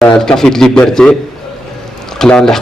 Le Café de Liberté, là, la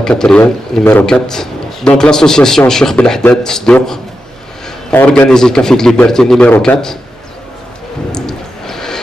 quatrième, numéro 4. Donc l'association Cheikh Ben Haddad Sdouk a organisé le Café de Liberté numéro 4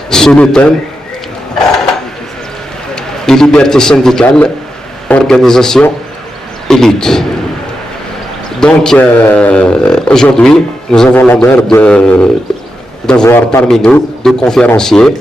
sous le thème les libertés syndicales, organisation et lutte. Donc aujourd'hui, nous avons l'honneur d'avoir parmi nous deux conférenciers.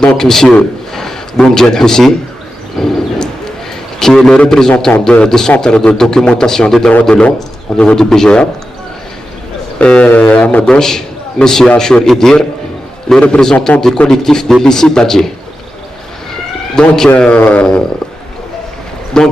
Donc monsieur Boumdjen Hussi, qui est le représentant du Centre de documentation des droits de l'homme au niveau du BGA. Et à ma gauche, M. Ashur Idir, le représentant du collectif des lycées d'Alger. Donc,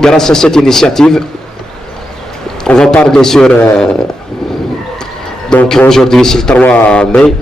grâce à cette initiative, on va parler sur... donc aujourd'hui, c'est le 3 mai,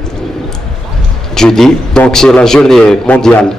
jeudi, donc c'est la journée mondiale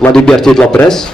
de la liberté de la presse.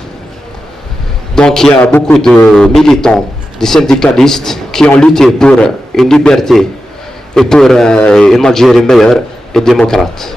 Donc il y a beaucoup de militants, des syndicalistes qui ont lutté pour une liberté et pour une Algérie meilleure et démocrate.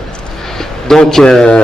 Donc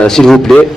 s'il vous plaît,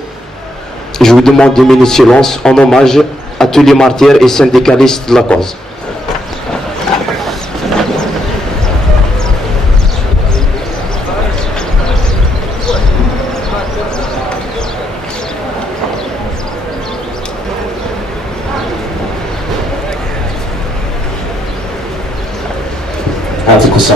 je vous demande 2 minutes de silence en hommage à tous les martyrs et syndicalistes de la cause.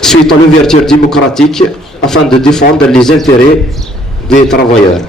Suite à l'ouverture démocratique afin de défendre les intérêts des travailleurs.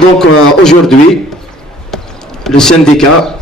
Donc aujourd'hui, le syndicat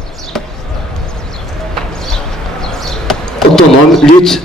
autonome lutte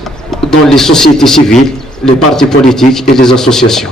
dans les sociétés civiles, les partis politiques et les associations.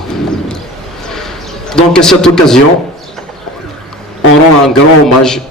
Donc à cette occasion, on rend un grand hommage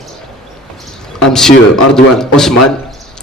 à M. Ardouane Osman,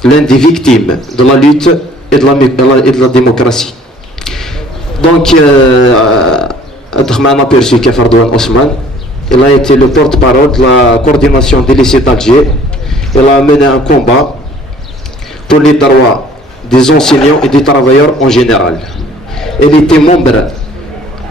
l'un des victimes de la lutte et de la démocratie. Donc, on a aperçu qu'Ardouane Osman, il a été le porte-parole de la coordination des lycées d'Alger. Il a mené un combat pour les droits des enseignants et des travailleurs en général. Il était membre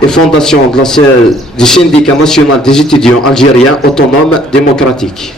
et fondation du syndicat national des étudiants algériens autonomes démocratiques.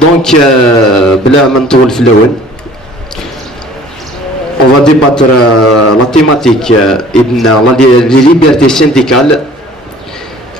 Donc, on va débattre la thématique les libertés syndicales,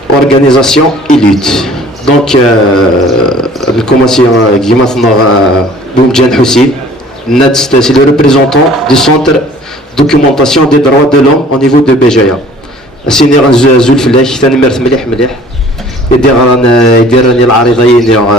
organisation et lutte. Donc, le commissaire Boumdjen Hussi, c'est le représentant du Centre de documentation des droits de l'homme au niveau de BGA. سيني زول فلاش ثاني مرث مليح مليح يدير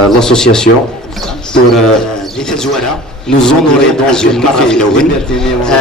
l'association pour nous honorer dans une marque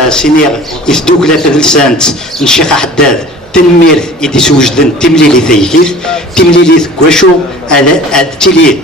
سيني يسدوك لا تلسانت الشيخ حداد تنمير يدي سوجدن تمليلي ثيكيث تمليلي كواشو على تيلي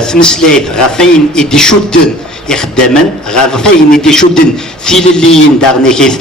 ثمسلايت غافين يدي شدن يخدمن غافين يدي شدن في الليين دارنيكيث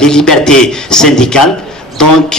les libertés syndicales. Donc,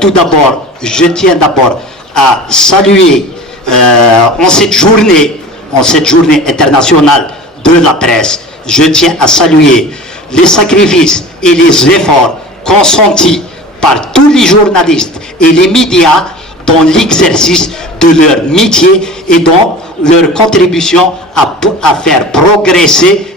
tout d'abord, je tiens d'abord à saluer en cette journée internationale de la presse, je tiens à saluer les sacrifices et les efforts consentis par tous les journalistes et les médias dans l'exercice de leur métier et dans leur contribution à faire progresser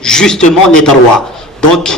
justement les droits. Donc,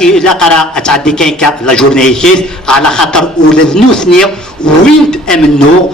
إلا قرا تعدي كاين لا جورني كيف على خاطر ولاد نوثني وين تأمنوا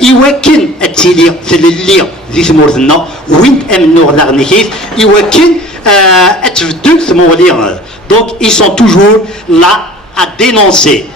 يوكن التيلي في الليل ذي ثمورثنا وين تأمنوا لغني كيف يوكن اتفدل ثمولي. Donc ils sont toujours là à dénoncer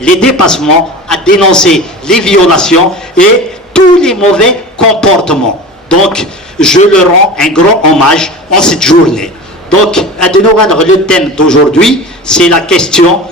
les dépassements, à dénoncer les violations et tous les mauvais comportements. Donc je leur rends un grand hommage en cette journée. Donc, le thème d'aujourd'hui, c'est la question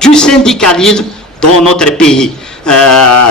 du syndicalisme dans notre pays.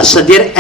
C'est-à-dire,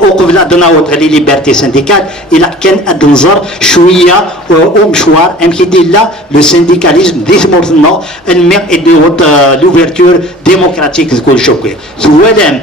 وقبل أدناوت غلي ليبرتي سينديكال إلا كان أدنظر شوية ومشوار أمكيدي لا لو سينديكاليزم دي ثمورتنا الميق إدنوت لوفرتور ديموكراتيك كل شوكي ثوالام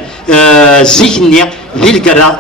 زيكني ذي القرى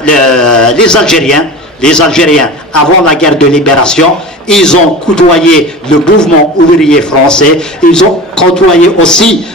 les Algériens les Algériens, avant la guerre de libération, ils ont côtoyé le mouvement ouvrier français, ils ont côtoyé aussi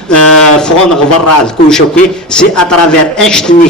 c'est à travers Einstein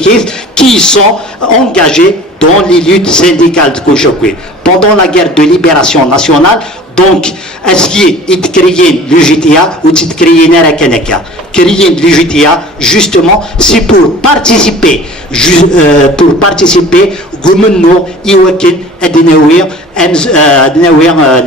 qui sont engagés dans les luttes syndicales de Kouchoukwi. Pendant la guerre de libération nationale, donc, est-ce qu'il créé le GTA ou il créé Narakanaka? Créer le GTA, justement, c'est pour participer,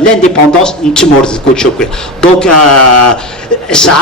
l'indépendance de Kouchoukwi. Donc, ça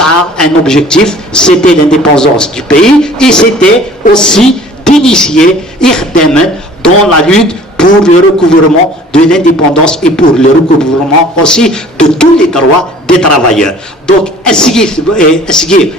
a un objectif, c'était l'indépendance du pays et c'était aussi d'initier Ikhdemen dans la lutte pour le recouvrement de l'indépendance et pour le recouvrement aussi de tous les droits des travailleurs. Donc,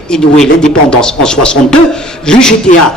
inouï l'indépendance en 62, l'UGTA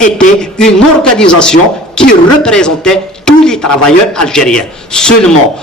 était une organisation qui représentait tous les travailleurs algériens. Seulement,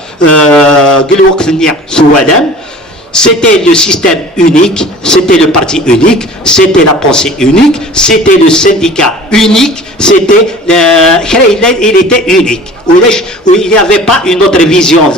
c'était le système unique, c'était le parti unique, c'était la pensée unique, c'était le syndicat unique, c'était il était unique. Il n'y avait pas une autre vision.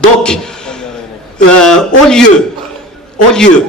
Donc, au lieu,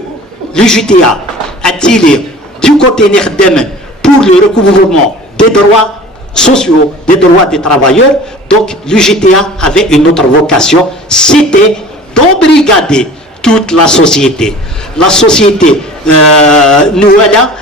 l'UGTA a tiré du côté Nerdem pour le recouvrement des droits sociaux, des droits des travailleurs. Donc, l'UGTA avait une autre vocation, c'était d'embrigader toute la société. La société, nous voilà,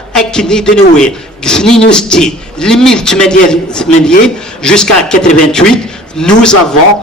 jusqu'à 88, nous avons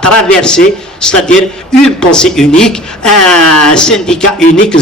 traversé, c'est-à-dire une pensée unique, un syndicat unique.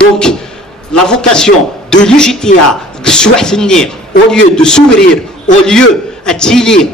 Donc, la vocation de l'UGTA, au lieu de s'ouvrir, au lieu d'attirer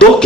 donc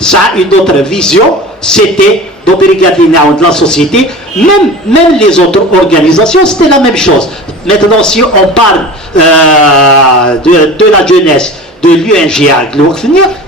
ça a une autre vision, c'était d'embrigader de la société, même les autres organisations, c'était la même chose. Maintenant, si on parle de la jeunesse, de l'UNGA,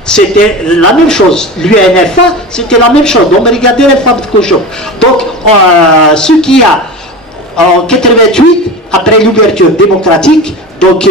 c'était la même chose. L'UNFA, c'était la même chose, d'embrigader les femmes de Kouchouk. Donc, ce qu'il y a en 88, après l'ouverture démocratique, donc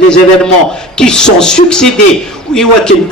les événements qui sont succédés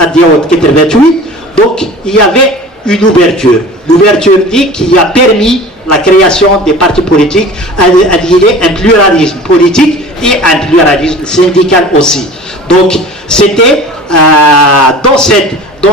à 88, donc il y avait une ouverture. L'ouverture qui a permis la création des partis politiques, allier un pluralisme politique et un pluralisme syndical aussi. Donc c'était dans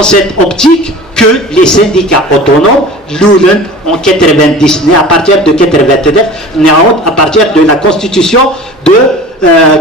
cette optique que les syndicats autonomes, l'ULEN en 90, né à partir de 89, né à partir de la constitution de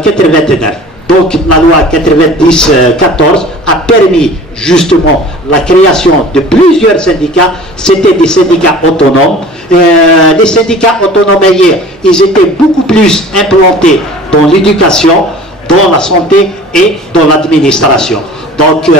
89. Donc la loi 90-14 a permis justement la création de plusieurs syndicats. C'était des syndicats autonomes. Les syndicats autonomes hier, ils étaient beaucoup plus implantés dans l'éducation, dans la santé et dans l'administration. Donc,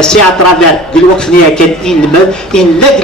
c'est à travers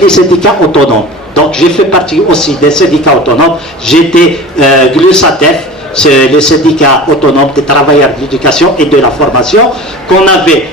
les syndicats autonomes. Donc, j'ai fait partie aussi des syndicats autonomes. J'étais le SATEF, c'est le syndicat autonome des travailleurs de l'éducation et de la formation, qu'on avait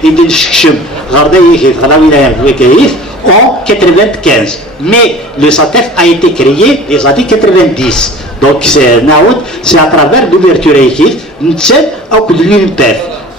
en 95. Mais le SATEF a été créé les années 90. Donc, c'est à travers l'ouverture équipe,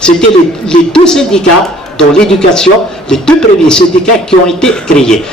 c'était les deux syndicats dans l'éducation, les deux premiers syndicats qui ont été créés.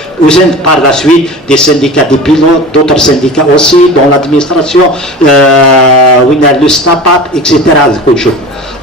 Par la suite, des syndicats des pilotes, d'autres syndicats aussi, dans l'administration, le SNAPAP, etc.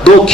Donc,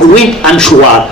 وين أمشوار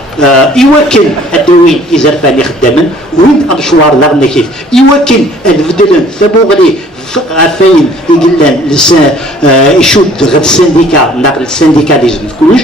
يمكن الدوين إذا فاني خدامن وين أمشوار لغنكيف يمكن البدلن ثبوغلي فين يقلن يشود غد السنديكا نقل السنديكاليزم كلش.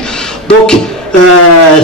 Donc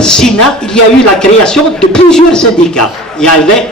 Sina, il y a eu la création de plusieurs syndicats. Il y avait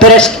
presque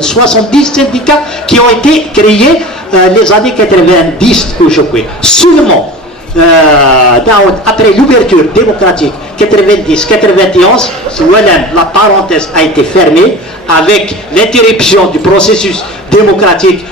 70 syndicats qui ont été créés les années 90. Seulement après l'ouverture démocratique 90-91, la parenthèse a été fermée avec l'interruption du processus démocratique.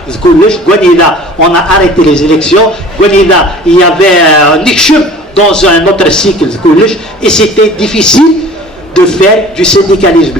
On a arrêté les élections. Il y avait un Nikshum dans un autre cycle et c'était difficile de faire du syndicalisme.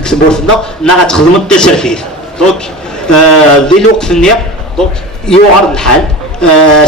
Donc ذي الوقت النير دونك يعرض الحال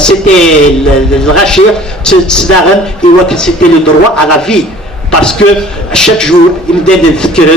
سيتي الغاشير تسداغن يوكل سيتي لو دروا على في باسكو chaque jour يبدا نذكر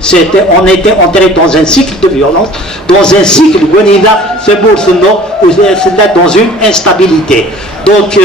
c'était on était entré dans un cycle de violence dans un cycle ونذا ثبور ثنو dans une instabilité donc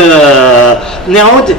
نعود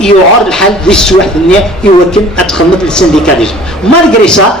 يعرض الحال للسواح النير يوكل اتخلط السنديكاليزم malgré ça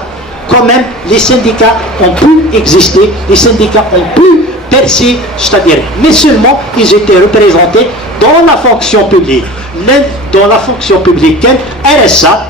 quand même les syndicats ont pu exister, les syndicats ont pu percer, c'est-à-dire, mais seulement ils étaient représentés dans la fonction publique. Dans la fonction publique, RSA,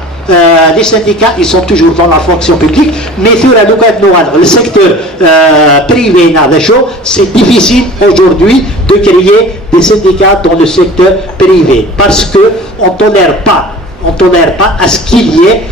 les syndicats, ils sont toujours dans la fonction publique, mais sur le secteur privé, c'est difficile aujourd'hui de créer des syndicats dans le secteur privé, parce qu'on ne tolère pas à ce qu'il y ait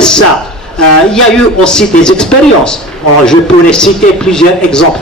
ça. Il y a eu aussi des expériences. Je pourrais citer plusieurs exemples.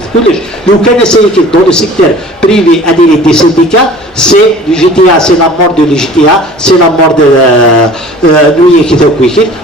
Nous connaissons que dans le secteur privé adhéré des syndicats, c'est le GTA, c'est la mort de l'GTA, c'est la mort de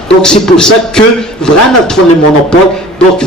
donc c'est pour ça que vraiment le monopole. Donc,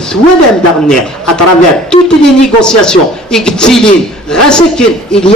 à travers toutes les négociations, il y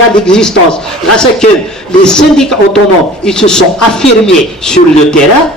a l'existence, grâce à que les syndicats autonomes, ils se sont affirmés sur le terrain.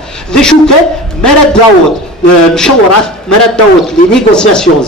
Les négociations,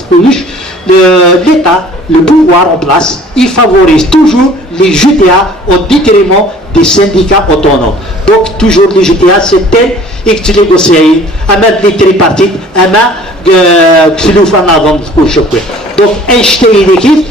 l'État, le pouvoir en place, il favorise toujours les GTA au détriment des syndicats autonomes. Donc toujours les GTA, c'est tel et que tu négocies, les tripartites, donc Einstein équipe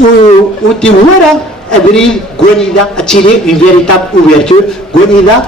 ou tu vois avril Gwenida a tiré une véritable ouverture. Gwenida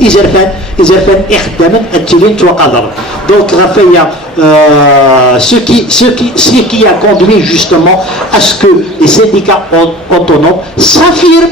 Izerfen Ikhdamen a tiré une cadre. Donc Raphaël, ce qui a conduit justement à ce que les syndicats autonomes s'affirment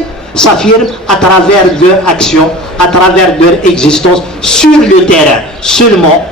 à travers leur action, à travers leur existence sur le terrain. Seulement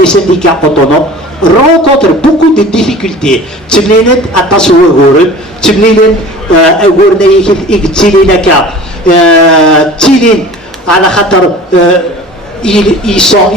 les syndicats autonomes rencontrent beaucoup de difficultés. تبنينت التصوير غورد تبنين غورنا يكتلين كا تيلين على خاطر ils sont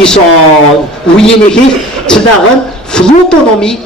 وينيكيف تناغن في l'autonomie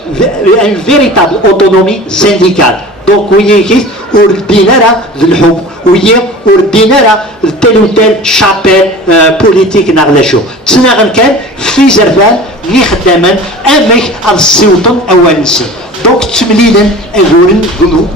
une véritable autonomie syndicale. Donc وينيكيف وردينا الحب ويا وردينا tel ou tel chapelle politique نغلشو تناغن كان في زربان اللي خدامن امك السلطن اول نسن دونك تمليلا اغورن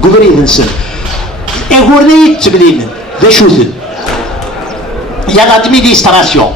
غبرين نسن اغورني تمليلا ذا شوزن il y a l'administration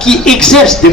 qui exerce des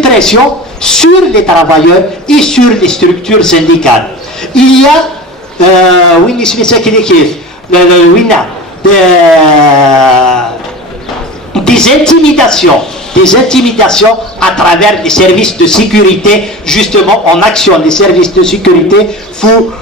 pressions sur les travailleurs et sur les structures syndicales. Il y a des intimidations à travers les services de sécurité, justement en action, les services de sécurité pour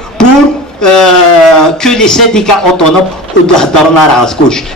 que les syndicats autonomes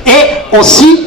et aussi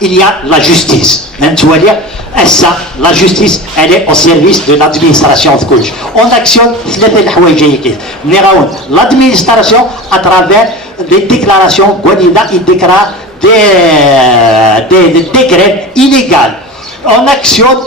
il y a la justice. La justice, elle est au service de l'administration. On actionne l'administration à travers les déclarations. Il déclare des décrets illégaux. On actionne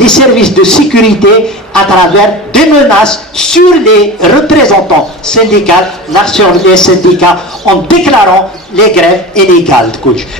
les services de sécurité à travers des menaces sur les représentants syndicaux, sur les syndicats, en déclarant les grèves illégales.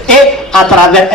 Et à travers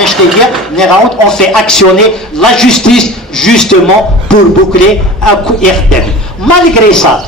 on fait actionner la justice justement pour boucler un coup. Malgré ça,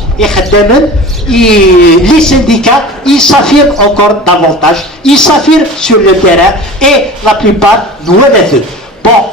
les syndicats, ils s'affirment encore davantage, ils s'affirment sur le terrain et la plupart nous le. Bon,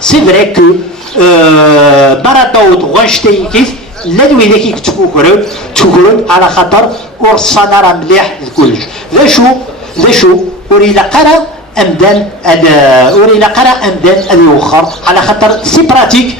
c'est vrai que Baradaoud Weinstein الذي كي تفكرون على خطر ورصنا مليح الكلش ذا شو ورينا قرا امدان الاخر على خطر سي براتيك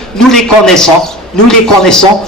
nous les connaissons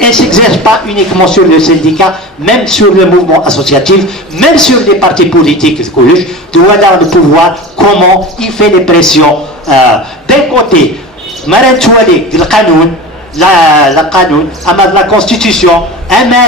et s'exerce pas uniquement sur le syndicat, même sur le mouvement associatif, même sur les partis politiques de voir le pouvoir, comment il fait les pressions d'un côté Maran Touali, le Qanoun, la قانون اما la constitution اما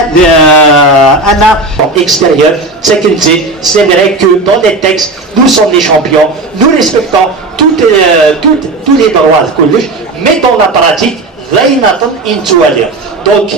extérieur. C'est vrai que dans les textes nous sommes les champions, nous respectons tous les droits mais dans la pratique donc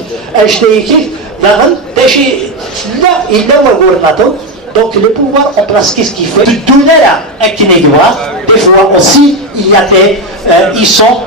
donc le pouvoir en place, qu'est-ce qu'il fait? De donner à Kinégois, des fois aussi, il y a des, ils sont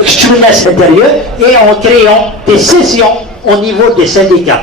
extrémistes intérieurs et en créant des sessions au niveau des syndicats.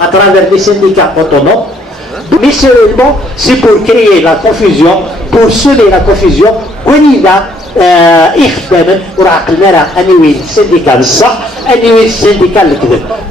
À travers les syndicats autonomes. Mais seulement, c'est pour créer la confusion, pour semer la confusion.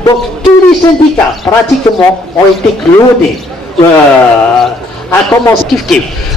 Donc tous les syndicats pratiquement ont été clonés à commencer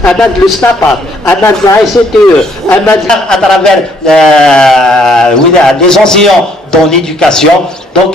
avec le SNAPAD, avec la SCTE, à travers les enseignants dans l'éducation. Donc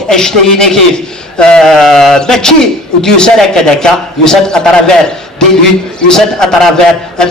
ماشي وديوسال هكذاك يوسال à travers des luttes يوسال à travers un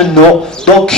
donc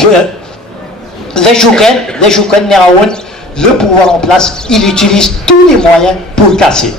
le pouvoir en place, il utilise tous les moyens pour casser.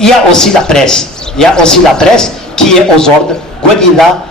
Il y a aussi la presse. Il y a aussi la presse qui est aux ordres. Guanila,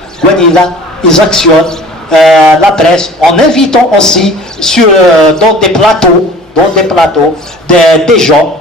ils actionnent la presse en invitant aussi dans des plateaux des gens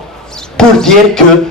pour dire que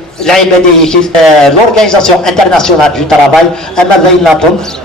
l'Organisation internationale du travail,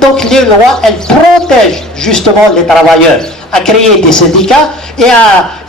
donc les lois, elles protègent justement les travailleurs à créer des syndicats et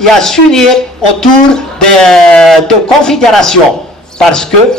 à s'unir autour de confédérations. Parce que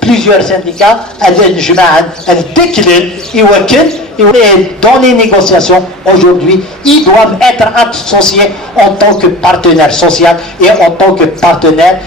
plusieurs syndicats, elles déclinent et dans les négociations aujourd'hui, ils doivent être associés en tant que partenaire social et en tant que partenaire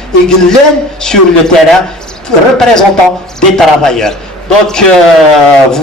sur le terrain représentant des travailleurs. Donc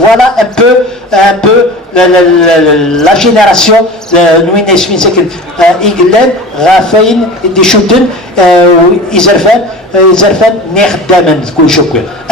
voilà un peu la génération de Iglen, Rafaïn, Deschouten, Izerfen, Nerdamen,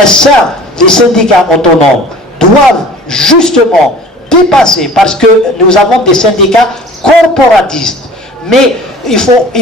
ça, les syndicats autonomes doivent justement dépasser, parce que nous avons des syndicats corporatistes, mais il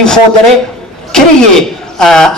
faudrait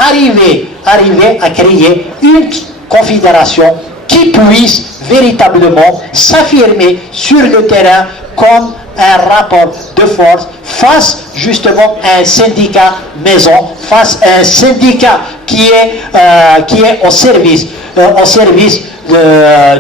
arriver à créer une confédération qui puisse véritablement s'affirmer sur le terrain comme un rapport de force face justement à un syndicat maison, face à un syndicat qui est au service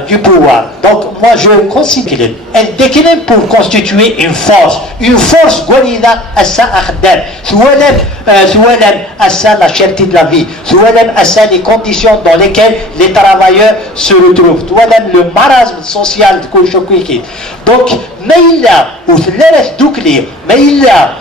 du pouvoir. Donc moi je considère elle décline pour constituer une force Goualida à ça à ça la cherté de la vie, à ça les conditions dans lesquelles les travailleurs se retrouvent, le marasme social de Kouchouiki. Donc mais il a ou l'éref douclier, mais il a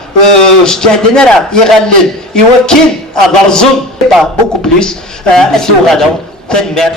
استعدنا يغلل يوكل أبرزم beaucoup plus الدوغادو تنمر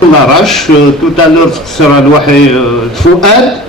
On arrache tout à l'heure ce sera الوحي فؤاد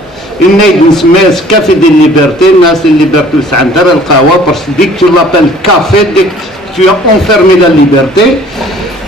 إنه نسميه كافي دي ليبرتي الناس الليبرتي عندها القهوة parce que dès que tu l'appelles café dès que tu as enfermé la liberté.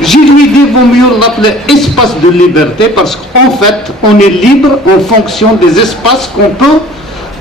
Je lui dis vaut mieux l'appeler espace de liberté parce qu'en fait on est libre en fonction des espaces qu'on peut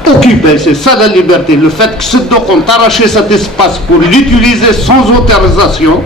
occuper. C'est ça la liberté, le fait que ce doc ont arraché cet espace pour l'utiliser sans autorisation.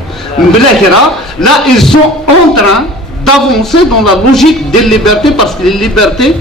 Là ils sont en train d'avancer dans la logique des libertés parce que les libertés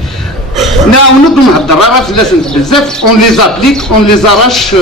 on les applique, on les arrache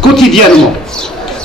quotidiennement.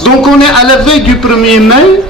Donc on est à la veille du 1er mai.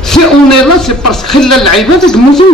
Si on est là, c'est parce que le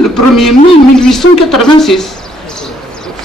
1er mai 1886.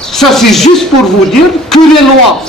Ça c'est juste pour vous dire que les lois,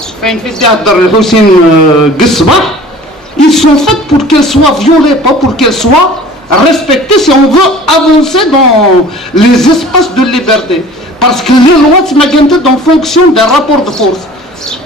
ils sont faites pour qu'elles soient violées, pas pour qu'elles soient respectées si on veut avancer dans les espaces de liberté. Parce que les lois sont en fonction d'un rapport de force.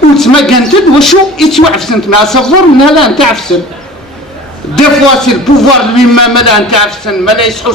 Ou à savoir, des fois, c'est le pouvoir lui-même,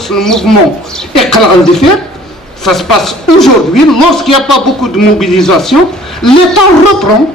le mouvement, ça se passe aujourd'hui, lorsqu'il n'y a pas beaucoup de mobilisation, l'État reprend,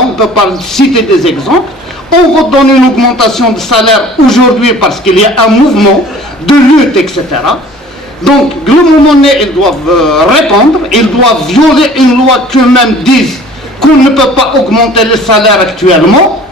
on peut pas citer des exemples, on va donner une augmentation de salaire aujourd'hui parce qu'il y a un mouvement de lutte, etc. Donc, le moment donné, ils doivent répondre, ils doivent violer une loi qu'eux-mêmes disent qu'on ne peut pas augmenter le salaire actuellement.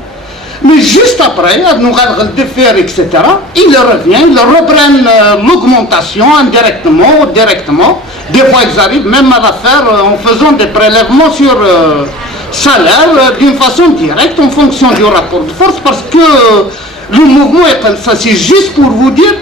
Mais juste après, nous allons le défaire, etc., ils reviennent, ils reprennent l'augmentation indirectement ou directement. Des fois, ils arrivent même à la faire en faisant des prélèvements sur salaire d'une façon directe en fonction du rapport de force, parce que le mouvement est comme ça. C'est juste pour vous dire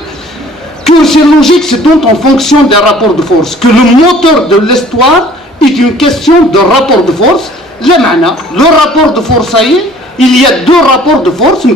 que c'est logique, c'est donc en fonction des rapports de force, que le moteur de l'histoire est une question de rapport de force. Le rapport de force, ça y est, il y a deux rapports de force. Il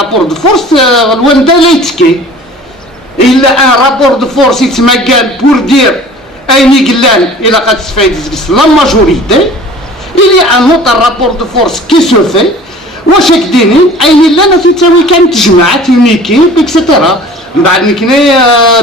rapport de force, il a un rapport de force pour dire la majorité. Il y a un autre rapport de force qui se fait. واش كديني اين لا تساوي كانت تجمعات اون ايكيب اكسيتيرا من بعد نكني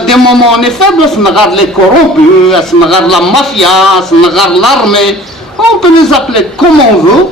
دي مومون ني فابل سنغار لي كورومبو سنغار لا مافيا سنغار لارمي on peut les appeler comme on veut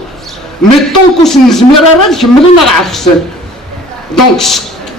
mais tant que نزمير راه نكمل نعفسن. Donc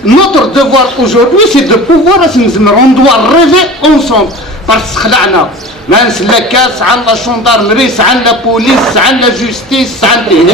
notre devoir aujourd'hui c'est de pouvoir نزمر. On doit rêver ensemble parce que خلعنا ما نسلا كاس عن لا شوندارمري عن لا بوليس عن لا جوستيس عن تيني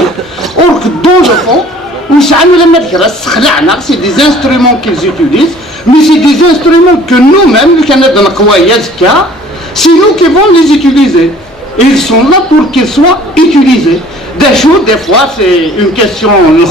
اورك دون لو فون واش عملوا لما ذكر خلعنا. سي دي انسترومون كيز يوتيليز مي سي دي انسترومون كو نو ميم اللي كنبدا نقوايا زكا سي نو كي فون لي يوتيليزي. Ils sont là pour qu'ils soient utilisés. Des choses, des fois, c'est une question, le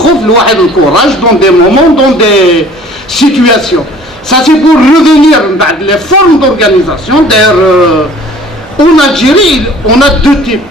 courage dans des moments, dans des situations. Ça, c'est pour revenir à les formes d'organisation. D'ailleurs, en Algérie, on a deux types.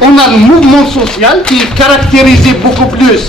On a le mouvement social qui est caractérisé beaucoup plus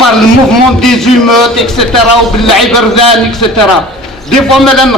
par le mouvement des humeutes, etc., ou etc. Des fois, madame,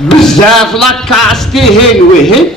بزاف لاكاستي هين وهين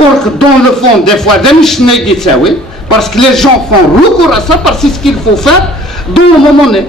اورك دون لو فون دي فوا دا مش نايدي تساوي باسكو لي جون فون ريكور ا سا باسكو سي سكيل فو فار دون لو مومون.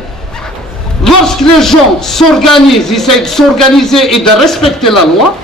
Lorsque les gens s'organisent, essayent de s'organiser et de respecter la loi,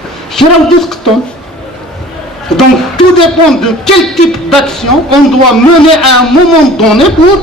donc tout dépend de quel type d'action on doit mener à un moment donné pour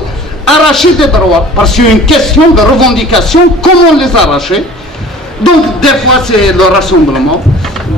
arracher des droits. Parce qu'il y a une question de revendication, comment les arracher. Donc des fois c'est le rassemblement,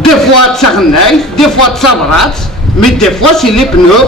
des fois tsarnaï, des fois tsabrat, mais des fois c'est les pneus.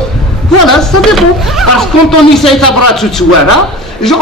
Voilà, ça dépend. Parce que quand on essaye tabrat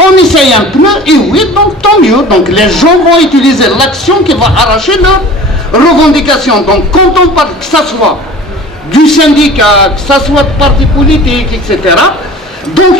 on essaye un pneu et oui, donc tant mieux. Donc les gens vont utiliser l'action qui va arracher leur revendication. Donc quand on parle que ça soit du syndicat, que ça soit de partis politiques, etc. Donc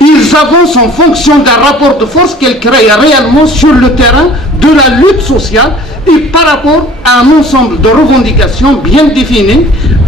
ils avancent en fonction d'un rapport de force qu'ils créent réellement sur le terrain de la lutte sociale et par rapport à un ensemble de revendications bien définies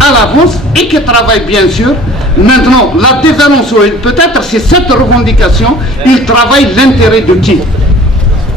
à l'avance et qui travaillent bien sûr. Maintenant, la différence peut-être c'est cette revendication, ils travaillent l'intérêt de qui?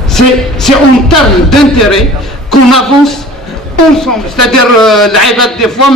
C'est en termes d'intérêt qu'on avance ensemble. C'est-à-dire, des fois,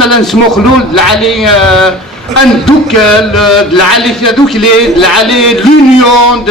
ندوك العالي في هذوك العالي لونيون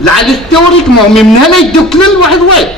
العالي تيوريكمون مي من هنا يدوك للواحد واحد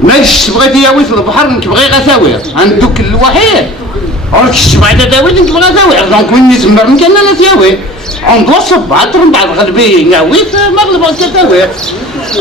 ماش بغيتي ياوي في البحر نكبغي غساوير عندك الوحيد راك الشبع داوي نكبغي غساوير دونك وين يزمر كان لا تياوي عندو صباط من بعد غلبي ناوي في مغلب كتاوير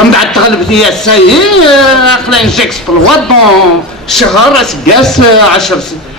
من بعد تغلبتي السايي خلينا نجيكس بالواد دون شهر اسكاس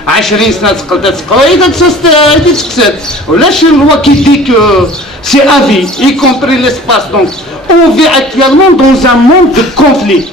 20 سنة تقلت تقوي تتكسد ولاش الوا qui dit que c'est à vie y compris l'espace. Donc on vit actuellement dans un monde de conflit.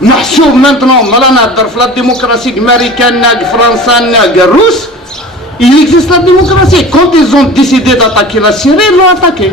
محسوب maintenant مالا نهضر في لا ديموكراسي امريكان فرنسا الروس il existe la démocratie. Quand ils ont décidé d'attaquer la Syrie, ils l'ont attaqué.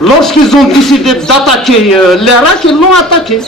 Lorsqu'ils ont décidé d'attaquer l'Irak, ils l'ont attaqué.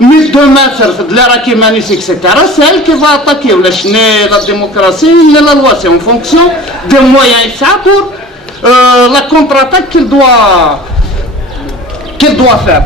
Mais demain, de l'Irak et Manis, etc., c'est elle qui va attaquer. La démocratie, la loi, c'est en fonction des moyens et ça pour la contre-attaque qu'il doit faire.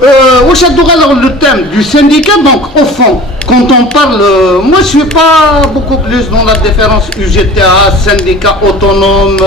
Le thème du syndicat, donc au fond, quand on parle, moi je ne suis pas beaucoup plus dans la différence UGTA, syndicat autonome,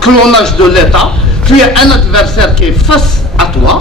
clonage de l'État. Tu as un adversaire qui est face à toi.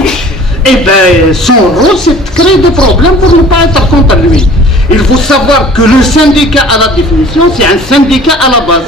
Eh bien, son rôle, c'est de créer des problèmes pour ne pas être contre lui. Il faut savoir que le syndicat à la définition, c'est un syndicat à la base.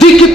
Dès qu'il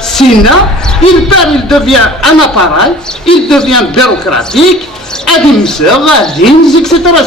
Sinon, il perd, il devient un appareil, il devient bureaucratique, etc.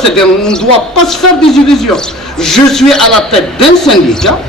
C'est-à-dire, on ne doit pas se faire des illusions. Je suis à la tête d'un syndicat.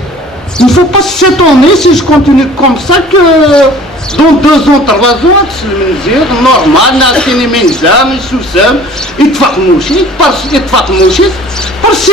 Il ne faut pas s'étonner si je continue comme ça que dans 2 ans, 3 ans, c'est normal, parce que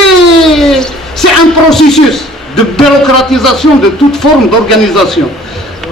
c'est un processus de bureaucratisation de toute forme d'organisation.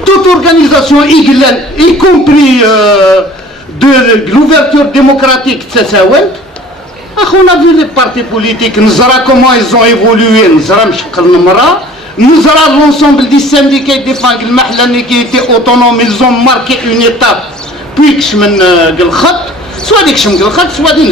Toute organisation, y compris de l'ouverture démocratique, on a vu les partis politiques, nous avons comment ils ont évolué, nous avons l'ensemble des syndicats et des familles qui étaient autonomes, ils ont marqué une étape, puis que je soit des soit des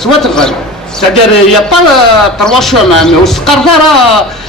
soit c'est-à-dire il n'y a pas 3 chemins, mais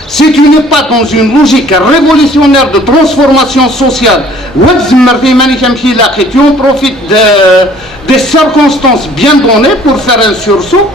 si tu n'es pas dans une logique révolutionnaire de transformation sociale, tu en profites des circonstances bien données pour faire un sursaut,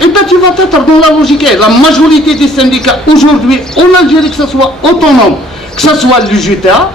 et bien tu vas être dans la logique. La majorité des syndicats aujourd'hui en Algérie, que ce soit autonome, que ce soit l'UJTA,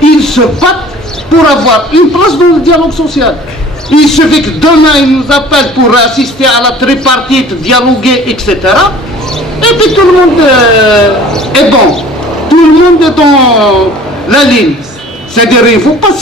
ils se battent pour avoir une place dans le dialogue social. Il suffit que demain ils nous appellent pour assister à la tripartite, dialoguer, etc. Et puis tout le monde est bon. Tout le monde est dans la ligne. C'est-à-dire il ne faut pas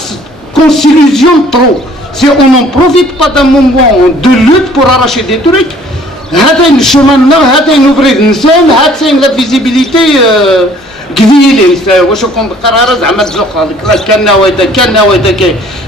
qu'on s'illusionne trop. Si on n'en profite pas d'un moment de lutte pour arracher des trucs, هذا الشمال هذا نوفر الانسان هذا لا فيزيبيليتي كبيره واش كون قرار زعما تزوق هذيك كان وهذا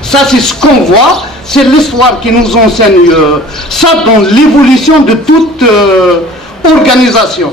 ça c'est ce qu'on voit, c'est l'histoire qui nous enseigne ça dans l'évolution de toute organisation.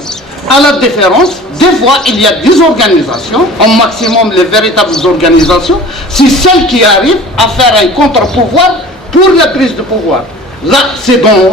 À la différence, des fois il y a des organisations, au maximum les véritables organisations, c'est celles qui arrivent à faire un contre-pouvoir pour la prise de pouvoir. Là,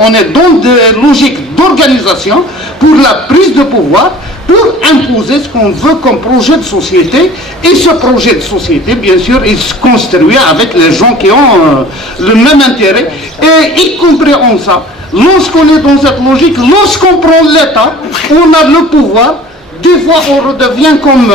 on est dans des logiques d'organisation pour la prise de pouvoir, pour imposer ce qu'on veut comme projet de société. Et ce projet de société, bien sûr, il se construit avec les gens qui ont le même intérêt. Et y compris en ça, lorsqu'on est dans cette logique, lorsqu'on prend l'État, on a le pouvoir. Des fois, on redevient comme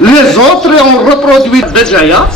les autres et on reproduit Béjaïa.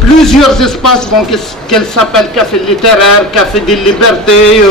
Plusieurs espaces qu'elle s'appelle café littéraire, café des libertés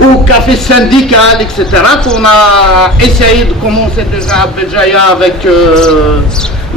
ou café syndical, etc. qu'on a essayé de commencer déjà à Béjaïa avec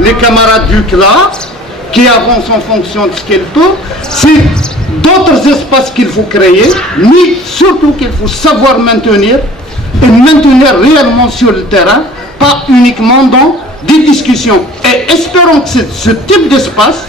les camarades du CLA qui avancent en fonction de ce qu'elle peut. C'est d'autres espaces qu'il faut créer, mais surtout qu'il faut savoir maintenir et maintenir réellement sur le terrain, pas uniquement dans des discussions. Et espérons que ce type d'espace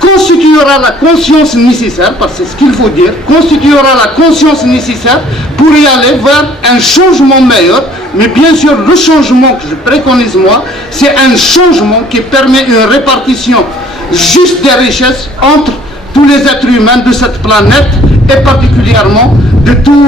constituera la conscience nécessaire, parce que c'est ce qu'il faut dire, constituera la conscience nécessaire pour y aller vers un changement meilleur. Mais bien sûr, le changement que je préconise moi, c'est un changement qui permet une répartition juste des richesses entre tous les êtres humains de cette planète et particulièrement de tous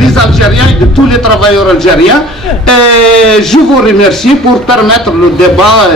les Algériens et de tous les travailleurs algériens. Et je vous remercie pour permettre le débat.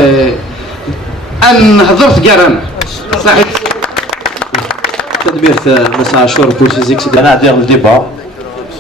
Le débat.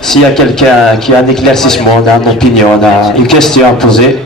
S'il y a quelqu'un qui a un éclaircissement, une opinion, une question à poser,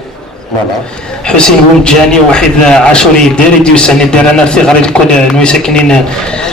voilà. حسين بومجاني واحد عاشوري داري ديو سنة دار انا في غير الكل نوي ساكنين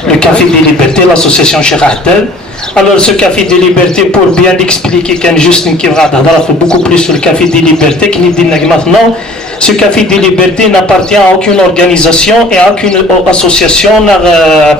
لو كافي دي ليبرتي لاسوسياسيون شيخ حداد. Alors ce café des libertés, pour bien l'expliquer, quand juste qui va beaucoup plus sur le café des libertés, qui dit maintenant, ce café des libertés n'appartient à aucune organisation et à aucune association,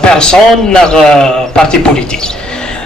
personne, parti politique.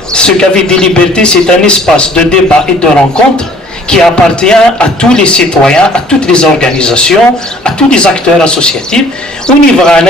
Ce café des libertés, c'est un espace de débat et de rencontre qui appartient à tous les citoyens, à toutes les organisations, à tous les acteurs associatifs. On y va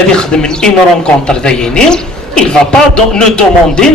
une rencontre d'ailleurs. Il ne va pas nous demander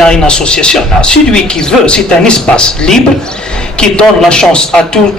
à une association. Celui qui veut, c'est un espace libre qui donne la chance à tout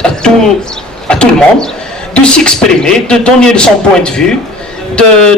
le monde de s'exprimer, de donner son point de vue,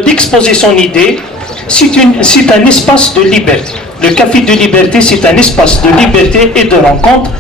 d'exposer son idée. C'est un espace de liberté. Le café de liberté, c'est un espace de liberté et de rencontre.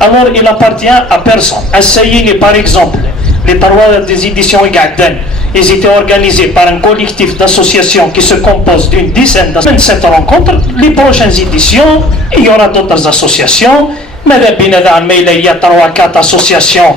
Alors, il appartient à personne. Essayez, par exemple, les parois des éditions Egaden, ils étaient organisés par un collectif d'associations qui se compose d'une dizaine de cette rencontre. Les prochaines éditions, il y aura d'autres associations. Mais il y a 3-4 associations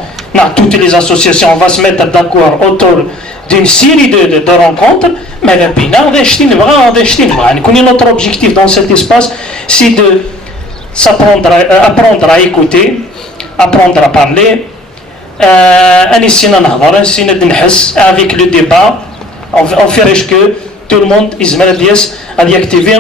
toutes les associations, on va se mettre d'accord autour d'une série de rencontres, mais notre objectif dans cet espace, c'est de apprendre à écouter, apprendre à parler, avec le débat, on fait que tout le monde est activé.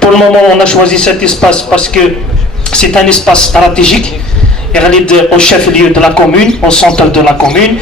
Pour le moment, on a choisi cet espace parce que c'est un espace stratégique. Il est au chef-lieu de la commune, au centre de la commune.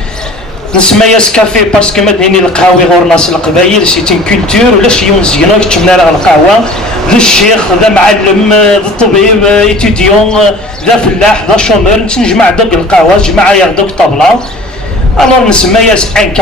نسميها سكافي باسكو مديني القهاوي غور ناس القبايل سي تين كولتور ولا شي مزيانه كتمنا راه القهوه ذا الشيخ ذا معلم ذا الطبيب ايتيديون ذا فلاح ذا شومر نجمع دوك القهوه جماعه ياخذوك الطابله الوغ نسميها ان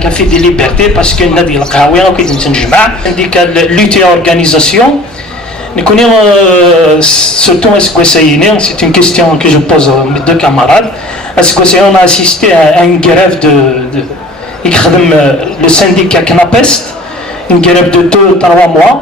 كافي دي ليبرتي باسكو نادي القهاوي راه كيتنجمع عندك لوتي اورغانيزاسيون نكوني surtout est-ce que c'est une question que je pose à mes deux camarades. Est-ce que on a assisté à une grève de le syndicat Knapest, une grève de 2-3 mois,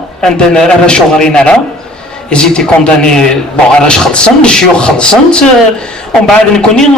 ils étaient condamnés, bon,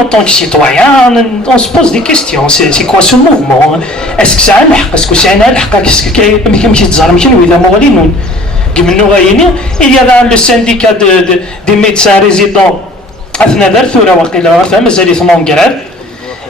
en tant que citoyen, on se pose des questions. C'est quoi ce mouvement? Est-ce que c'est un lhaq? Est-ce que c'est un lhaq? Est-ce que il y a le syndicat des médecins résidents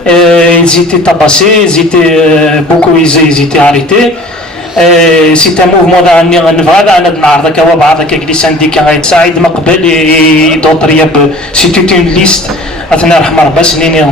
ils étaient tabassés, ils étaient arrêtés. C'est un mouvement c'était une liste de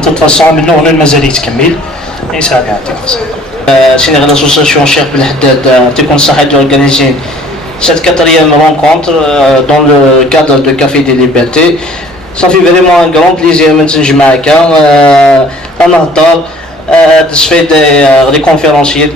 toute façon c'est l'association Cheikh Belhaddad qui organise cette 4e rencontre dans le cadre de Café des Libertés. Ça fait vraiment un grand plaisir de nous retrouver des conférenciers.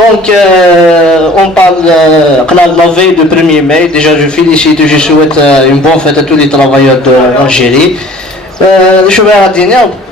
Donc, on parle de la veille du 1er mai. Déjà, je félicite et je souhaite une bonne fête à tous les travailleurs d'Algérie.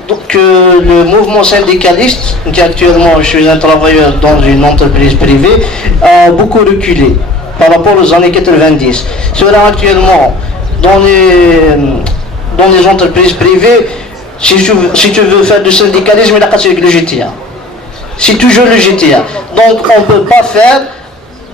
Donc, le mouvement syndicaliste, qui actuellement je suis un travailleur dans une entreprise privée, a beaucoup reculé par rapport aux années 90. Cela actuellement, dans les entreprises privées, si tu veux faire du syndicalisme, il y a le GTA. C'est toujours le GTA. Donc on ne peut pas faire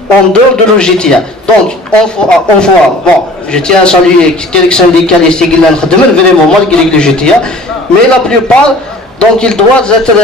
en dehors de le GTA. Donc on voit, bon, je tiens à saluer quelques syndicalistes qui ont vraiment malgré le GTA, mais la plupart, donc ils doivent être,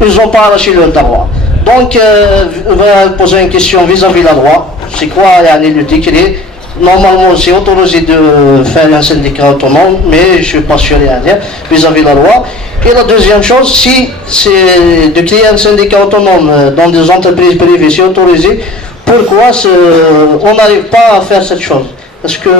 ils n'ont pas arraché leur droit. Donc, on va poser une question vis-à-vis de la loi. C'est quoi le décret? Normalement, c'est autorisé de faire un syndicat autonome, mais je ne suis pas sûr vis-à-vis de la loi. Et la deuxième chose, si c'est de créer un syndicat autonome dans des entreprises privées, c'est autorisé, pourquoi on n'arrive pas à faire cette chose? Parce que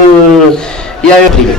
il y a eu privé.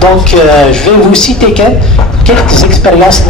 Donc, je vais vous citer quelques expériences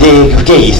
des gays.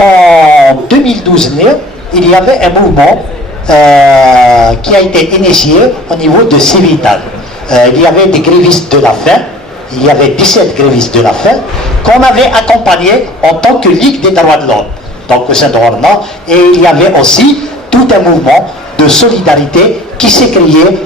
En 2012, il y avait un mouvement qui a été initié au niveau de Civital. Il y avait des grévistes de la faim, il y avait 17 grévistes de la faim qu'on avait accompagnés en tant que Ligue des droits de l'homme, donc au sein de Rwanda, et il y avait aussi tout un mouvement de solidarité qui s'est créé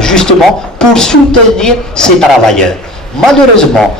justement pour soutenir ces travailleurs. Malheureusement,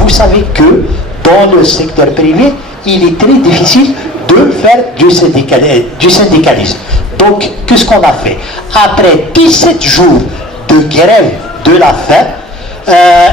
vous savez que dans le secteur privé, il est très difficile de faire du syndicalisme. Donc, qu'est-ce qu'on a fait? Après 17 jours de grève de la faim,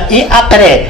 et après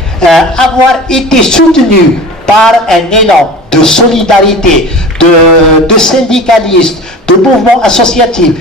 avoir été soutenu par un élan de solidarité, de syndicalistes, de mouvements associatifs,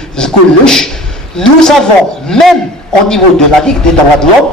nous avons même, au niveau de la Ligue des droits de l'homme,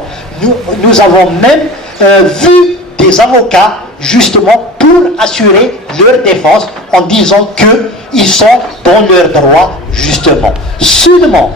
nous avons même vu des avocats justement pour assurer leur défense en disant qu'ils sont dans leurs droits justement. Seulement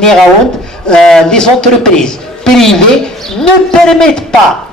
les entreprises privées ne permettent pas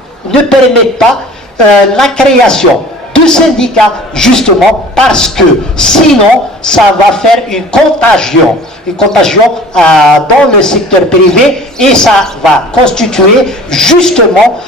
la création de syndicats justement parce que sinon ça va faire une contagion dans le secteur privé et ça va constituer justement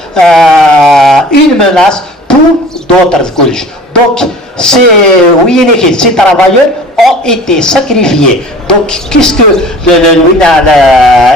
une menace pour d'autres couches. Donc, ces travailleurs ont été sacrifiés. Donc, qu'est-ce que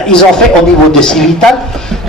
ils ont fait au niveau de Civital?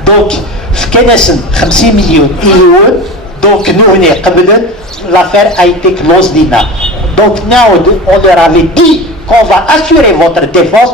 Donc, 50 millions d'euros. Donc, nous, l'affaire a été close. Donc, on leur avait dit qu'on va assurer votre défense.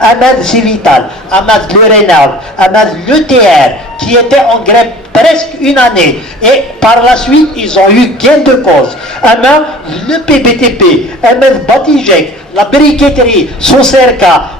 Ahmed Civital, Ahmed Le Renault, Ahmed l'ETR, qui était en grève presque une année, et par la suite, ils ont eu gain de cause. Ahmed le PBTP, Ahmed Batijek, la briqueterie, Socerca,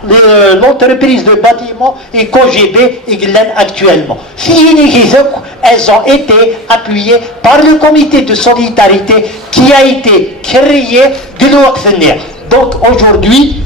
l'entreprise de bâtiment et KGB et Glen actuellement. Elles ont été appuyées par le comité de solidarité qui a été créé de l'Ouakfenir. Donc aujourd'hui,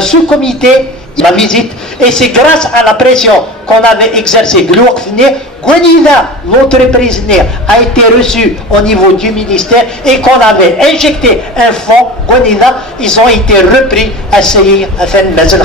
ce comité, la visite, et c'est grâce à la pression qu'on avait exercée de l'Ouakfenir, Gwenida, l'entreprise a été reçue au niveau du ministère et qu'on avait injecté un fonds, Gwenida, ils ont été repris à essayer à faire une base.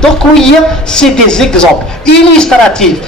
Donc oui, c'est des exemples illustratifs.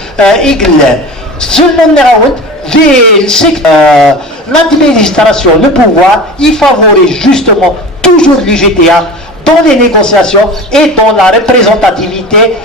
L'administration, le pouvoir, il favorise justement toujours l'UGTA dans les négociations et dans la représentativité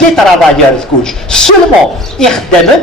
des travailleurs. Seulement, même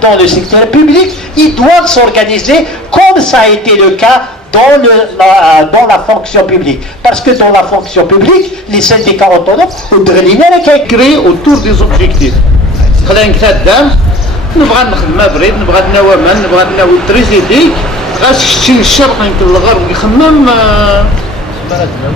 dans le secteur public, ils doivent s'organiser comme ça a été le cas dans la fonction publique. Parce que dans la fonction publique, les syndicats autonomes ont créé autour des objectifs. نبغى نخدم بريد نبغى نوامن نبغى ناوي تريزيدي غاش شتي الشرق يمكن الغرب يخمم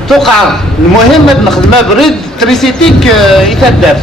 توقع المهم نخدم بريد تريزيديك يتهدف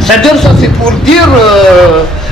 c'est-à-dire ça c'est pour dire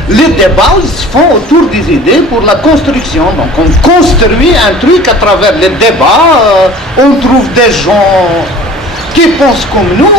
les débats ils se font autour des idées pour la construction, donc on construit un truc à travers les débats, on trouve des gens qui pensent comme nous,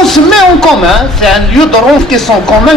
on se met en commun, c'est un lieu de rencontre commun.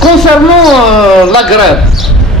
Concernant la grève,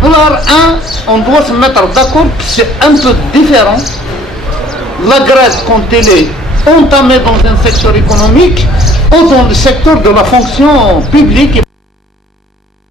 alors on doit se mettre d'accord que c'est un peu différent. La grève quand elle est entamée dans un secteur économique ou dans le secteur de la fonction publique et de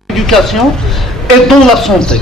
l'éducation et dans la santé.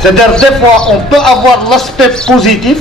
C'est-à-dire des fois on peut avoir l'aspect positif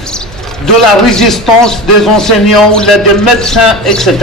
de la résistance des enseignants ou des médecins, etc.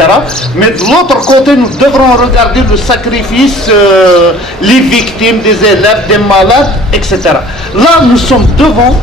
Mais de l'autre côté, nous devrons regarder le sacrifice, les victimes, des élèves, des malades, etc. Là, nous sommes devant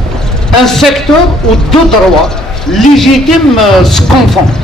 un secteur où deux droits légitimes se confondent.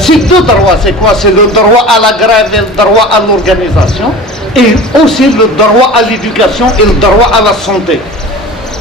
Ces deux droits, c'est quoi? C'est le droit à la grève et le droit à l'organisation, et aussi le droit à l'éducation et le droit à la santé.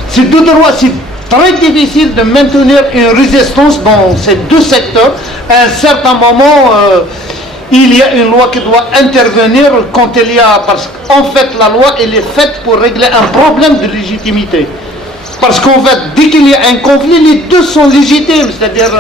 Ces deux droits, c'est très difficile de maintenir une résistance dans ces deux secteurs. À un certain moment, il y a une loi qui doit intervenir quand il y a... Parce qu'en fait, la loi, elle est faite pour régler un problème de légitimité. Parce qu'en fait, dès qu'il y a un conflit, les deux sont légitimes. C'est-à-dire,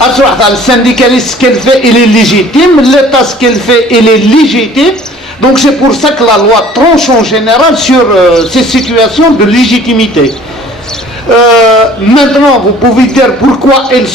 le syndicaliste, ce qu'elle fait, il est légitime. L'État, ce qu'elle fait, il est légitime. Donc c'est pour ça que la loi tranche en général sur ces situations de légitimité. Maintenant, vous pouvez dire pourquoi il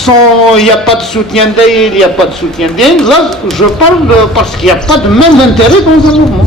n'y a pas de soutien d'elle, il n'y a pas de soutien d'elle. Là, je parle parce qu'il n'y a pas de même intérêt dans un mouvement.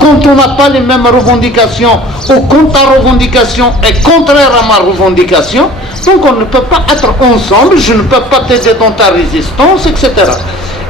Quand on n'a pas les mêmes revendications, ou quand ta revendication est contraire à ma revendication, donc on ne peut pas être ensemble, je ne peux pas t'aider dans ta résistance, etc.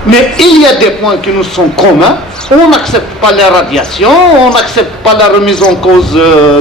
Mais il y a des points qui nous sont communs. On n'accepte pas les radiations, on n'accepte pas la remise en cause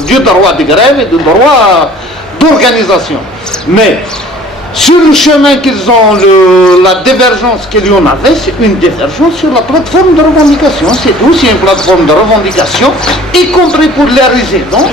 du droit de grève et du droit d'organisation. Mais sur le chemin qu'ils ont, la divergence qu'il y en avait, c'est une divergence sur la plateforme de revendication. C'est tout, c'est une plateforme de revendication, y compris pour les résidents.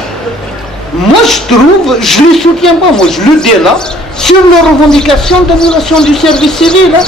Moi je trouve, je ne les soutiens pas, moi je le dis là, sur la revendication d'annulation du service civil. Hein.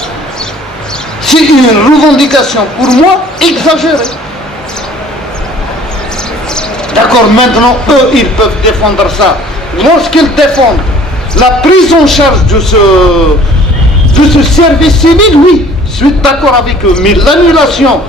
C'est une revendication pour moi exagérée. D'accord, maintenant eux ils peuvent défendre ça. Lorsqu'ils défendent la prise en charge de ce service civil, oui, je suis d'accord avec eux. Mais l'annulation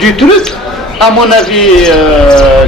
du truc, à mon avis,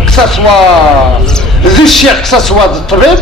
que ça soit le cher, que ça soit de Treb,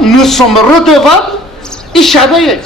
nous sommes redevables et Chabaye.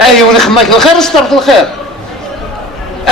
أي ونخمك الخير استرت الخير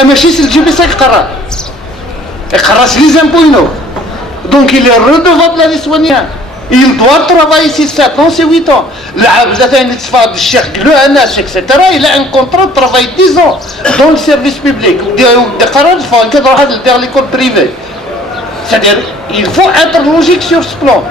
ماشي الجبس يقرا يقراش لي زامبوينو دونك il est redevable à les soignants. Il doit travailler 6-7 ans, c'est 8 ans. العبد ثاني تصفاد الشيخ قالوا اناس etc. il a un contrat de travail 10 ans dans le service public. des قرار فان كده راح dans l'école privée. C'est-à-dire il faut être logique sur ce plan.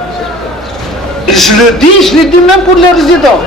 Et je le dis même pour les résidents.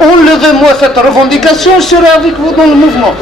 Enlevez-moi cette revendication, je serai avec vous dans le mouvement.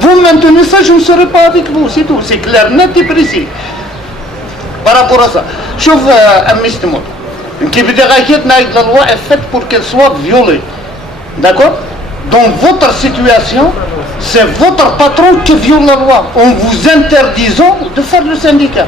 Vous maintenez ça, je ne serai pas avec vous, c'est tout. C'est clair, net et précis. Par rapport à ça, شوف أمي ستموت كيف بدي غايتنا la loi est faite pour qu'elle soit violée. D'accord? Dans votre situation, c'est votre patron qui viole la loi en vous interdisant de faire le syndicat.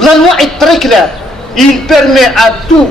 La loi est très claire. Il permet à toute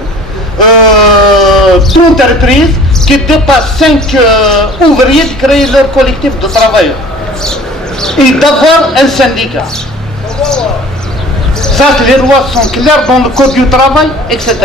entreprise qui dépasse 5 ouvriers de créer leur collectif de travailleurs et d'avoir un syndicat. Ça, les lois sont claires dans le code du travail, etc.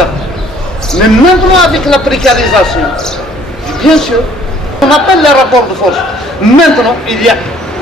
Mais maintenant avec la précarisation, bien sûr, on appelle les rapports de force. Maintenant, il y a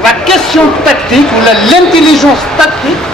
la question tactique ou l'intelligence tactique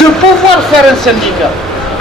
de pouvoir faire un syndicat.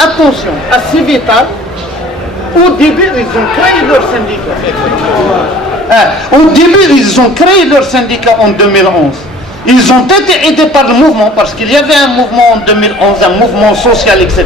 Attention, assez vital. Au début, ils ont créé leur syndicat. Au début, ils ont créé leur syndicat en 2011. Ils ont été aidés par le mouvement, parce qu'il y avait un mouvement en 2011, un mouvement social, etc.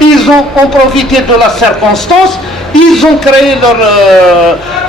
Ils ont profité de la circonstance, ils ont créé leur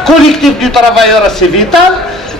collectif du travailleur assez vital,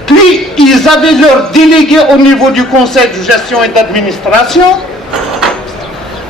puis ils avaient leur délégué au niveau du conseil de gestion et d'administration.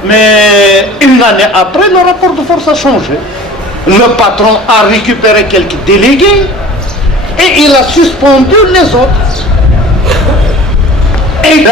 Mais une année après, le rapport de force a changé. Le patron a récupéré quelques délégués et il a suspendu les autres. Et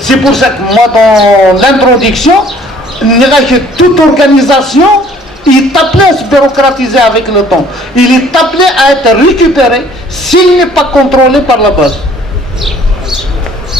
c'est pour ça que moi dans l'introduction, toute organisation est appelée à se bureaucratiser avec le temps. Il est appelé à être récupéré s'il n'est pas contrôlé par la base.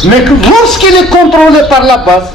Mais lorsqu'il est contrôlé par la base,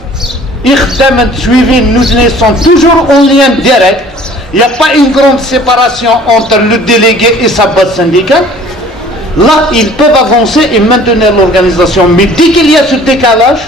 nous sont toujours en lien direct. Il n'y a pas une grande séparation entre le délégué et sa base syndicale. Là, ils peuvent avancer et maintenir l'organisation. Mais dès qu'il y a ce décalage,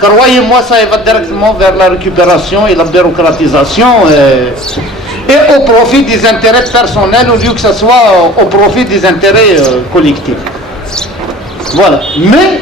croyez-moi, ça va directement vers la récupération et la bureaucratisation et au profit des intérêts personnels au lieu que ce soit au profit des intérêts collectifs. Voilà. Mais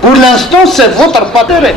pour l'instant, c'est votre patron.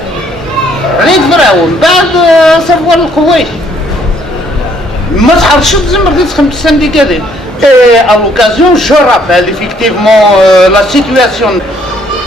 Et à l'occasion, je rappelle effectivement la situation,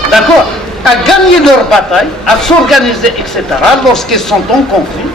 d'accord, à gagner leur bataille, à s'organiser, etc. Lorsqu'ils sont en conflit,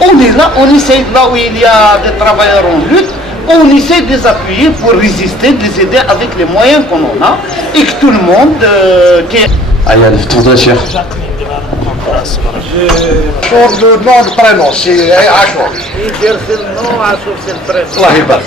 on est là, on essaie, là où il y a des travailleurs en lutte, on essaie de les appuyer pour résister, de les aider avec les moyens qu'on en a, et que tout le monde qui est... شور لو نون برينون سي عاشور يدير في النو عاشور في البريس الله يبارك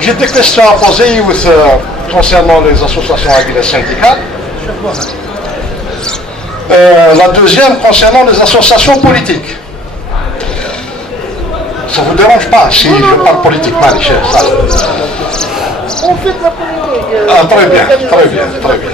J'ai des questions à poser concernant les associations aguilas syndicales. La deuxième concernant les associations politiques. Ça ne vous dérange pas si je parle politique, Marie, ça. On fait de la politique. Ah, très bien, très bien, très bien.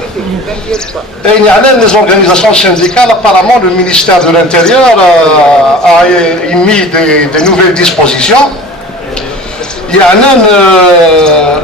Et il y a les organisations syndicales, apparemment le ministère de l'Intérieur a émis des nouvelles dispositions. Il y a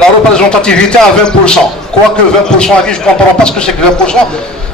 la représentativité à 20%. Quoique 20% à qui je ne comprends pas ce que c'est que 20%.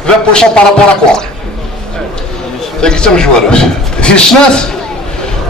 20% par rapport à quoi?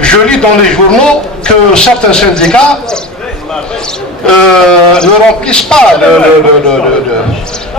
Je lis dans les journaux que certains syndicats ne remplissent pas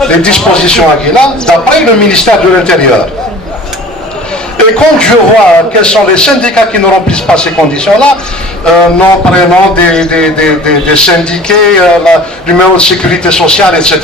les dispositions Aguila d'après le ministère de l'Intérieur. Et quand je vois quels sont les syndicats qui ne remplissent pas ces conditions-là, nom, prénom des syndiqués, numéro de sécurité sociale, etc.,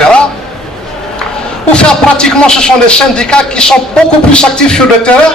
ou faire pratiquement ce sont les syndicats qui sont beaucoup plus actifs sur le terrain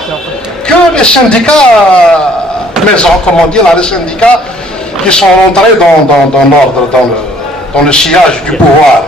que les syndicats maison, comme on dit, là, les syndicats qui sont rentrés dans le sillage du pouvoir.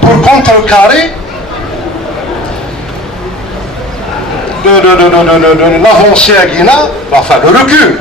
Pour contrecarrer l'avancée à Guinée, enfin le recul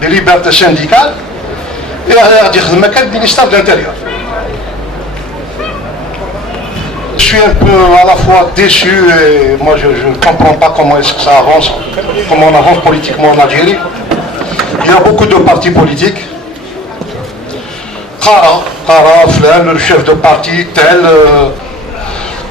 des libertés syndicales, et à dire le ministère de l'Intérieur. Je suis un peu à la fois déçu et moi je ne comprends pas comment est-ce que ça avance, comment on avance politiquement en Algérie. Il y a beaucoup de partis politiques. Le chef de parti tel.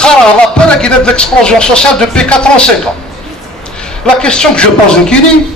On a peur qu'il y ait de l'explosion sociale depuis 4 ans, 5 ans. La question que je pose à Kiri,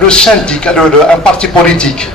le syndicat, un parti politique,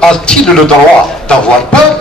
a-t-il le droit d'avoir peur?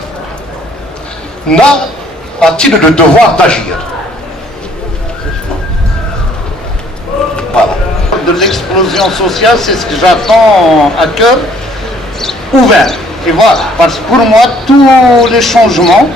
A-t-il le devoir d'agir? Voilà. De l'explosion sociale, c'est ce que j'attends à cœur ouvert. Et voilà, parce que pour moi, tous les changements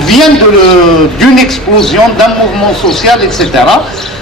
viennent d'une explosion, d'un mouvement social, etc.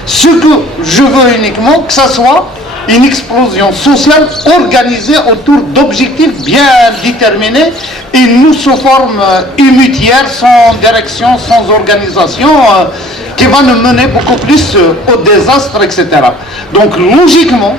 Ce que je veux uniquement, que ça soit une explosion sociale organisée autour d'objectifs bien déterminés et nous sous forme unitaire, sans direction, sans organisation, qui va nous mener beaucoup plus au désastre, etc. Donc logiquement,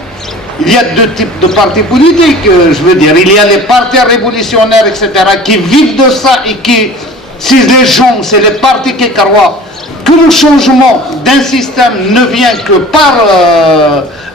il y a 2 types de partis politiques, je veux dire. Il y a les partis révolutionnaires, etc., qui vivent de ça et qui, si les gens, c'est les partis qui croient que le changement d'un système ne vient que par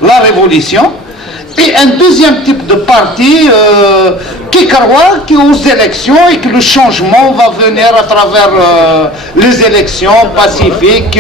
la révolution. Et un deuxième type de parti qui croit qu'aux élections et que le changement va venir à travers les élections pacifiques,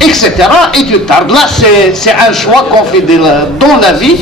etc. Et plus tard, là, c'est un choix qu'on fait dans la vie.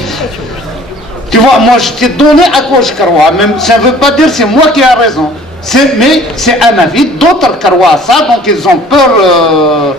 Tu vois, moi, je t'ai donné à quoi je crois. Même, ça ne veut pas dire que c'est moi qui ai raison. Mais c'est un avis. D'autres croient à ça, donc ils ont peur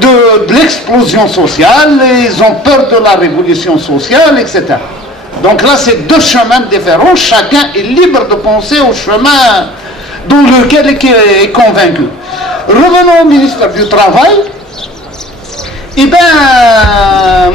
de l'explosion sociale, ils ont peur de la révolution sociale, etc. Donc là, c'est 2 chemins différents. Chacun est libre de penser au chemin dans lequel il est convaincu. Revenons au ministère du Travail. Eh bien,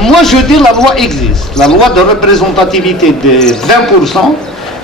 moi je dis la loi existe. La loi de représentativité de 20%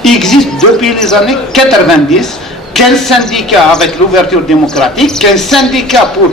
existe depuis les années 90. Quel syndicat avec l'ouverture démocratique, quel syndicat pour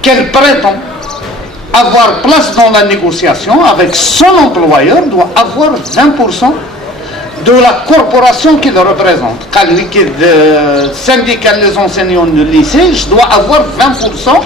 quel prétend avoir place dans la négociation avec son employeur doit avoir 20% de la corporation qui le représente. Quand le syndicat des enseignants du lycée, je dois avoir 20%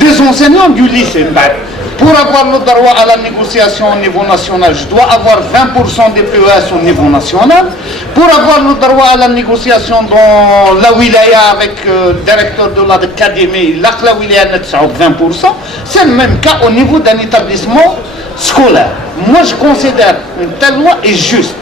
des enseignants du lycée. Ben, pour avoir le droit à la négociation au niveau national, je dois avoir 20% des PES au niveau national. Pour avoir le droit à la négociation dans la wilaya avec le directeur de l'académie, la wilaya net 20%, c'est le même cas au niveau d'un établissement scolaire. Moi, je considère une telle loi est juste.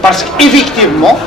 Parce qu'effectivement,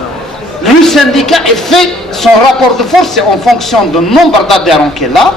le syndicat est fait, son rapport de force, c'est en fonction du nombre d'adhérents qu'il a.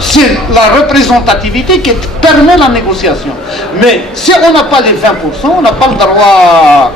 C'est la représentativité qui permet la négociation. Mais si on n'a pas les 20%, on n'a pas le droit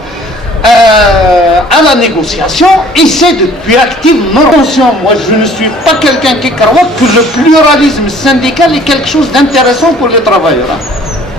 à la négociation. Et c'est depuis active non conscient. Moi, je ne suis pas quelqu'un qui croit que le pluralisme syndical est quelque chose d'intéressant pour les travailleurs.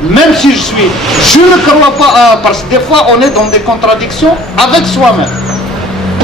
Même si je ne crois pas, parce que des fois on est dans des contradictions avec soi-même.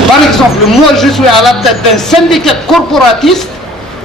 Par exemple, moi je suis à la tête d'un syndicat corporatiste,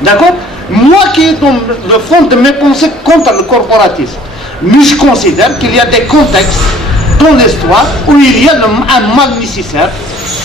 d'accord? Moi qui est dans le fond de mes pensées contre le corporatisme. Mais je considère qu'il y a des contextes dans l'histoire où il y a un mal nécessaire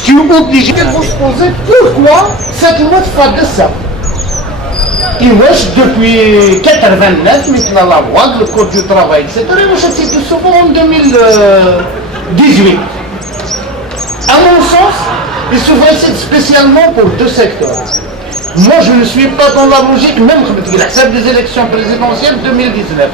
qui est obligé de se poser pourquoi cette loi fait de ça. Et moi, depuis 89, maintenant la loi, le code du travail, etc., c'était souvent en 2018. À mon sens, il se fait spécialement pour 2 secteurs. Moi, je ne suis pas dans la logique, même des élections présidentielles 2019.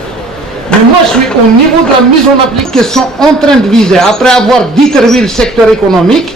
Mais moi, je suis au niveau de la mise en application en train de viser, après avoir détruit le secteur économique,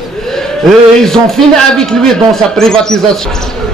ils ont fini avec lui dans sa privatisation.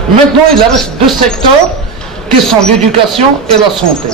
Maintenant, il reste 2 secteurs qui sont l'éducation et la santé.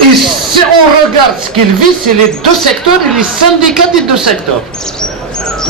Et si on regarde ce qu'ils visent, c'est les 2 secteurs et les syndicats des 2 secteurs.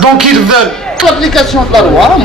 Donc ils veulent l'application de la loi,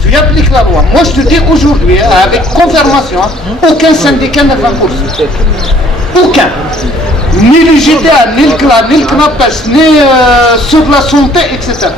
tu appliques la loi. Moi je te dis aujourd'hui, avec confirmation, aucun syndicat n'a 20%. Aucun. Ni le GTA, ni le CLA, ni le CNAPES, ni ceux de la santé, etc.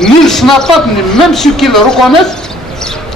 Ni le SNAPAP, ni même ceux qui le reconnaissent,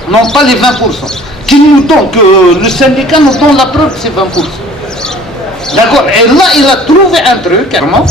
n'ont pas les 20%. qu'il nous donne, que le syndicat nous donne la preuve, c'est 20%. D'accord. Et là, il a trouvé un truc, clairement.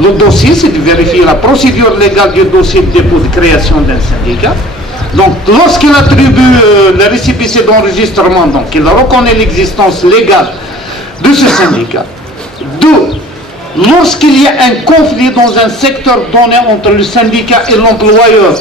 Le dossier, c'est de vérifier la procédure légale du dossier de dépôt de création d'un syndicat. Donc, lorsqu'il attribue le récépissé d'enregistrement, donc il reconnaît l'existence légale de ce syndicat. Deux, lorsqu'il y a un conflit dans un secteur donné entre le syndicat et l'employeur,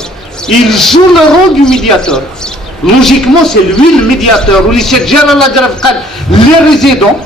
il joue le rôle du médiateur. Logiquement, c'est lui le médiateur. Les résidents,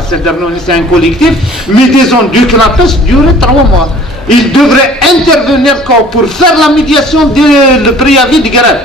c'est un collectif, mais disons du CNAPES durait 3 mois. Il devrait intervenir pour faire la médiation le préavis de grève.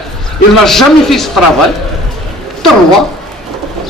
Il n'a jamais fait ce travail. 3,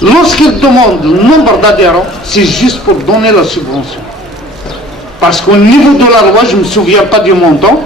lorsqu'il demande le nombre d'adhérents, c'est juste pour donner la subvention. Parce qu'au niveau de la loi, je ne me souviens pas du montant,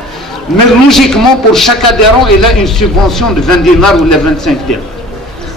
mais logiquement, pour chaque adhérent, il a une subvention de 20 dinars ou les 25 dinars.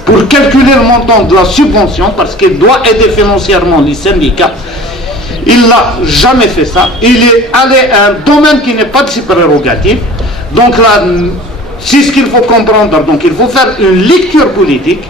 Pour calculer le montant de la subvention, parce qu'il doit aider financièrement les syndicats, il n'a jamais fait ça. Il est allé à un domaine qui n'est pas de ses prérogatives. Donc là, c'est ce qu'il faut comprendre. Donc il faut faire une lecture politique,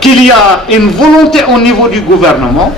qu'il y a une volonté au niveau du gouvernement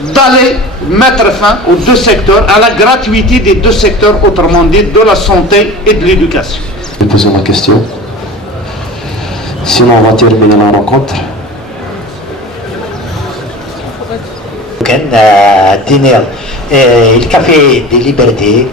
d'aller mettre fin aux 2 secteurs, à la gratuité des 2 secteurs, autrement dit, de la santé et de l'éducation. Je vais poser ma question. Sinon, on va terminer la rencontre. دينير الكافي دي ليبرتي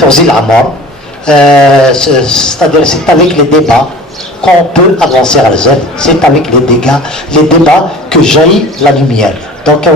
توزي العمر c'est-à-dire c'est avec les débats qu'on peut avancer à l'Alsace, c'est avec les débats que jaillit la lumière. Donc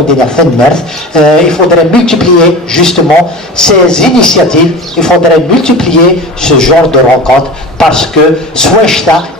il faudrait multiplier justement ces initiatives, il faudrait multiplier ce genre de rencontres parce que soit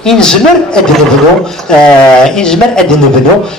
inzmer edneveno,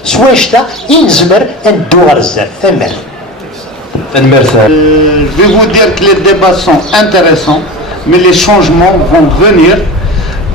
soit inzmer endouarzer. Je vais vous dire que les débats sont intéressants, mais les changements vont venir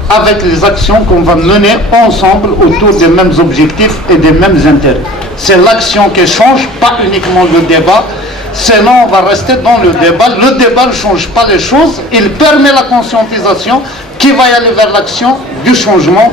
avec les actions qu'on va mener ensemble autour des mêmes objectifs et des mêmes intérêts. C'est l'action qui change, pas uniquement le débat. Sinon, on va rester dans le débat. Le débat ne change pas les choses. Il permet la conscientisation qui va y aller vers l'action du changement.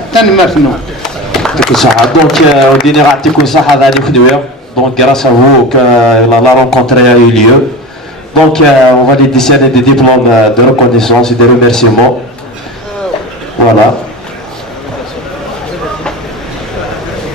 Donc, grâce à vous, que la rencontre a eu lieu. Donc, on va décerner des diplômes de reconnaissance et des remerciements. Voilà.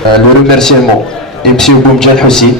Le remerciement. Et M. Boumdjel Hussi.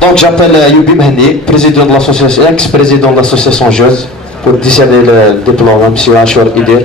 Donc, j'appelle Youbi Mehni, président de l'association, ex-président de l'association JEUS, pour décerner le diplôme à M. Achour Idir.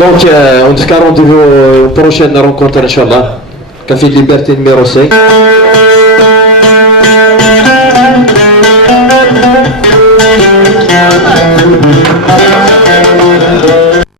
Donc, on se rendez-vous aux prochaines rencontres, Inch'Allah. Café de Liberté numéro 5.